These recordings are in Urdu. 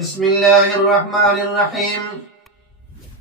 بسم اللہ الرحمن الرحیم۔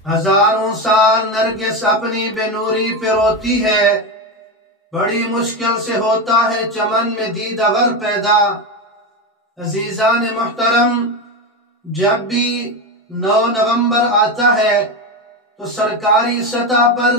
ہزاروں سال نرگس اپنی بے نوری پہ روتی ہے، بڑی مشکل سے ہوتا ہے چمن میں دیدہ ور پیدا۔ عزیزان محترم، جب بھی 9 نومبر آتا ہے تو سرکاری سطح پر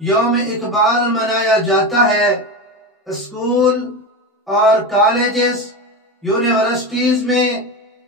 یوم اقبال منایا جاتا ہے۔ اسکول اور کالجز، یونیورسٹیز میں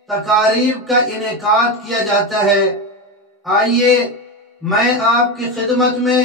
تقاریب کا انعقاد کیا جاتا ہے۔ آئیے میں آپ کی خدمت میں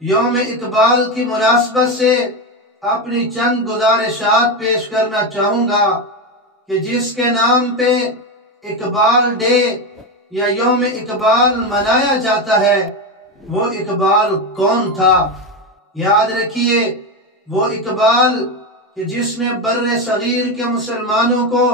یوم اقبال کی مناسبت سے اپنی چند گزارشات پیش کرنا چاہوں گا کہ جس کے نام پہ اقبال ڈے یا یوم اقبال منایا جاتا ہے وہ اقبال کون تھا۔ یاد رکھیے، وہ اقبال کہ جس نے بر صغیر کے مسلمانوں کو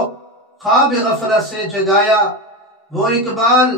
خواب غفلت سے جگایا، وہ اقبال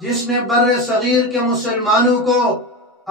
جس نے بر صغیر کے مسلمانوں کو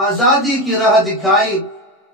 آزادی کی راہ دکھائی،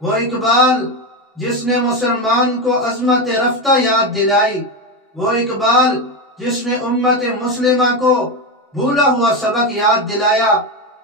وہ اقبال جس نے مسلمان کو عظمت رفتہ یاد دلائی، وہ اقبال جس نے امت مسلمہ کو بھولا ہوا سبق یاد دلایا،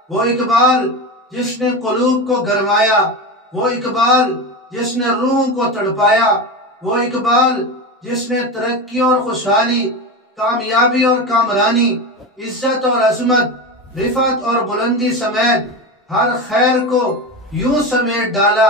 وہ اقبال جس نے قلوب کو گرمایا، وہ اقبال جس نے روحوں کو تڑپایا، وہ اقبال جس نے ترقی اور خوشحالی، کامیابی اور کامرانی، عزت اور عظمت، رفعت اور بلندی سمیت ہر خیر کو یوں سمیٹ ڈالا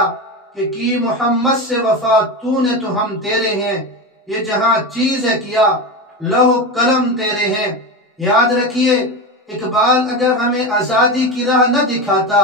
کہ کی محمد سے وفا تو نے تو ہم تیرے ہیں، یہ جہاں چیز ہے کیا لوح قلم تیرے ہیں۔ یاد رکھیے، اقبال اگر ہمیں آزادی کی راہ نہ دکھاتا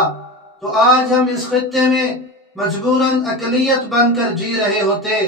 تو آج ہم اس خطے میں مجبوراً اقلیت بن کر جی رہے ہوتے۔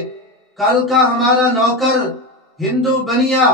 کل کا ہمارا نوکر ہندو بنیا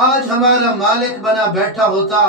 آج ہمارا مالک بنا بیٹھا ہوتا،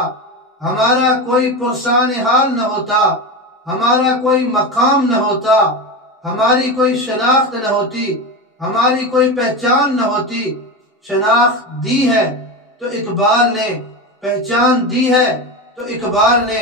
ہمارا کوئی پرسان حال نہ ہوتا، ہمارا کوئی مقام نہ ہوتا، ہماری کوئی شناخت نہ ہوتی، ہماری کوئی پہچان نہ ہوتی۔ شناخت دی ہے تو اقبال نے، پہچان دی ہے تو اقبال نے۔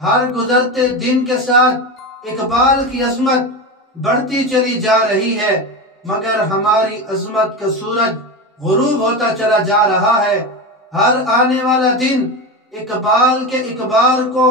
ہر گزرتے دن کے ساتھ اقبال کی عظمت بڑھتی چلی جا رہی ہے، مگر ہماری عظمت کا سورج غروب ہوتا چلا جا رہا ہے۔ ہر آنے والا دن اقبال کے اقبال کو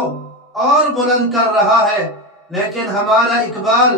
اور بلند کر رہا ہے، لیکن ہمارا اقبال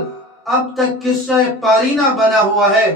اب تک قصہ پارینہ بنا ہوا ہے۔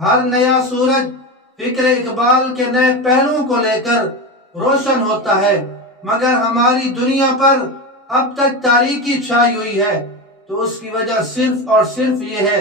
ہر نیا سورج فکر اقبال کے نئے پہلوؤں کو لے کر روشن ہوتا ہے، مگر ہماری دنیا پر اب تک تاریکی چھائی ہوئی ہے۔ تو اس کی وجہ صرف اور صرف یہ ہے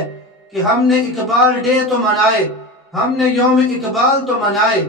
کہ ہم نے اقبال ڈے تو منائے، ہم نے یوم اقبال تو منائے،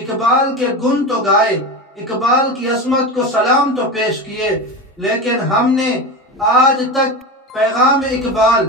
اقبال کے گن تو گائے، اقبال کی عظمت کو سلام تو پیش کیے، لیکن ہم نے آج تک پیغام اقبال،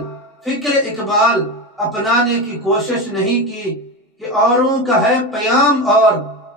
فکر اقبال اپنانے کی کوشش نہیں کی کہ اوروں کا ہے پیام اور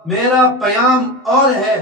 میرا پیام اور ہے،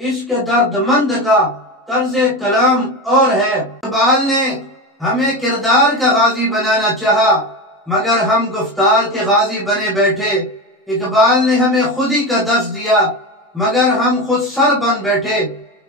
عشق درد مند کا طرز کلام اور ہے۔ اقبال نے ہمیں کردار کا غازی بنانا چاہا، مگر ہم گفتار کے غازی بنے بیٹھے۔ اقبال نے ہمیں خودی کا درس دیا، مگر ہم خود سر بن بیٹھے۔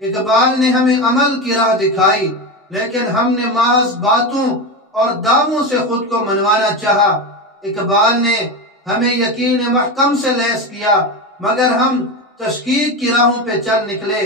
اقبال نے ہمیں عمل کی راہ دکھائی، لیکن ہم نے محض باتوں اور دعووں سے خود کو منوانا چاہا۔ اقبال نے ہمیں یقین محکم سے لیس کیا، مگر ہم تشکیک کی راہوں پہ چل نکلے۔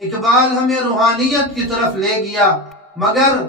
اقبال ہمیں روحانیت کی طرف لے گیا، مگر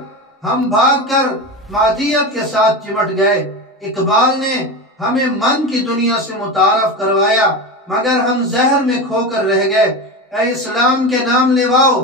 ہم بھاگ کر مادیت کے ساتھ چمٹ گئے۔ اقبال نے ہمیں من کی دنیا سے متعارف کروایا، مگر ہم زہر میں کھو کر رہ گئے۔ اے اسلام کے نام لیواؤ،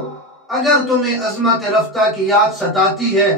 اگر تمہیں عظمت رفتہ کی یاد ستاتی ہے،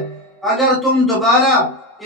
اگر تم دوبارہ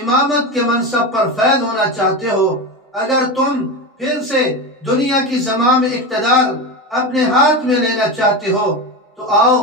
امامت کے منصب پر فیض ہونا چاہتے ہو، اگر تم پھر سے دنیا کی زمام اقتدار اپنے ہاتھ میں لینا چاہتے ہو، تو آؤ،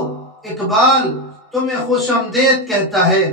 اقبال تمہیں خوش آمدید کہتا ہے۔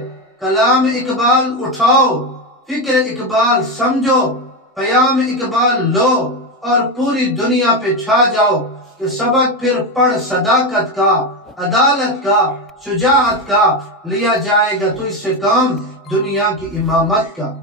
کلام اقبال اٹھاؤ، فکر اقبال سمجھو، پیام اقبال لو اور پوری دنیا پہ چھا جاؤ کہ سبق پھر پڑھ صداقت کا، عدالت کا، شجاعت کا، لیا جائے گا تو اس سے کام دنیا کی امامت کا۔